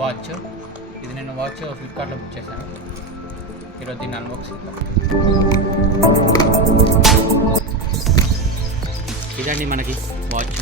Watch. ఇది నేను watch ఫ్లిప్కార్ట్లో బుక్ చేశాను. ఈరోజు దీన్ని అన్బాక్స్ చేద్దాం. ఇదండి మనకి వాచ్.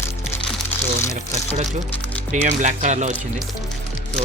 సో మీరు ఒకసారి చూడొచ్చు, ప్రీమియం బ్లాక్ కలర్లో వచ్చింది. సో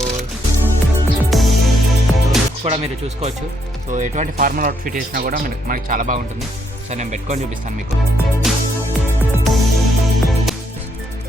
లుక్ కూడా మీరు చూసుకోవచ్చు. సో ఎటువంటి ఫార్మల్ అవుట్ఫిట్ వేసినా కూడా మనకి చాలా బాగుంటుంది. సో నేను పెట్టుకొని చూపిస్తాను మీకు.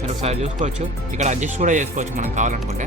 మీరు ఒకసారి చూసుకోవచ్చు, ఇక్కడ అడ్జస్ట్ కూడా చేసుకోవచ్చు మనం కావాలనుకుంటే.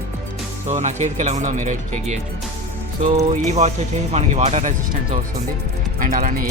సో నా చేతికి ఎలా ఉందో మీరు చెక్ చేయొచ్చు. సో ఈ వాచ్ వచ్చేసి మనకి వాటర్ రెసిస్టెన్స్ వస్తుంది. అండ్ అలానే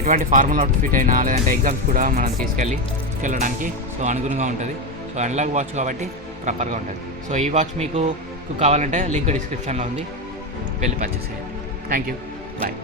ఎటువంటి ఫార్మల్ అవుట్ఫిట్ అయినా లేదంటే ఎగ్జామ్స్ కూడా మనం తీసుకెళ్ళడానికి సో అనుగుణంగా ఉంటుంది. సో అనలాగ్ వాచ్ కాబట్టి ప్రాపర్గా ఉంటుంది. సో ఈ వాచ్ మీకు కావాలంటే లింక్ డిస్క్రిప్షన్లో ఉంది, వెళ్ళి పర్చేస్ చేయండి. Thank you, bye.